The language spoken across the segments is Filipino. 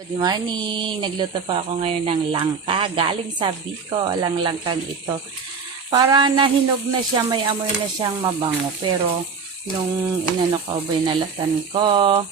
Good morning! Nagluto pa ako ngayon ng langka. Galing sa Bicol, ang langkang ito. Para nahinog na siya, may amoy na siyang mabango. Pero, nung inano ko, binalatan ko,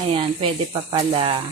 ayan, pwede pa pala.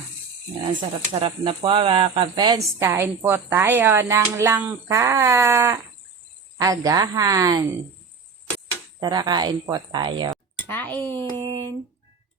Ayan, sarap-sarap na po mga ka-friends. Kain po tayo ng langka. Agahan. Tara, kain po tayo. Kain!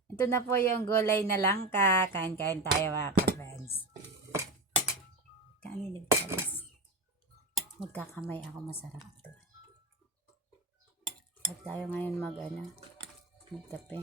Ito na po yung gulay na langka. Kain-kain tayo mga ka-friends. Kanin yung friends. Magkakamay ako, masarap ito. At tayo ngayon magkape.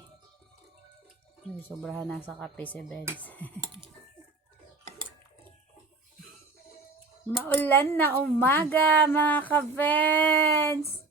Sobrahan na sa kape si Benz. Maulan na umaga mga ka-friends.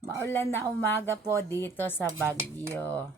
Maulan na umaga po dito sa Baguio.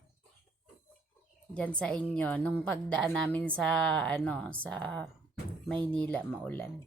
Diyan sa inyo, nung pagdaan namin sa sa Maynila, maulan.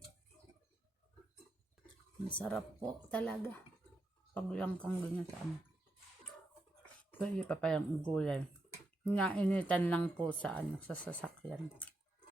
Ang sarap po talaga. Pag lang kang ganyan sa Pwede pa yung gulay. Nainitan lang po sa sa sasakyan.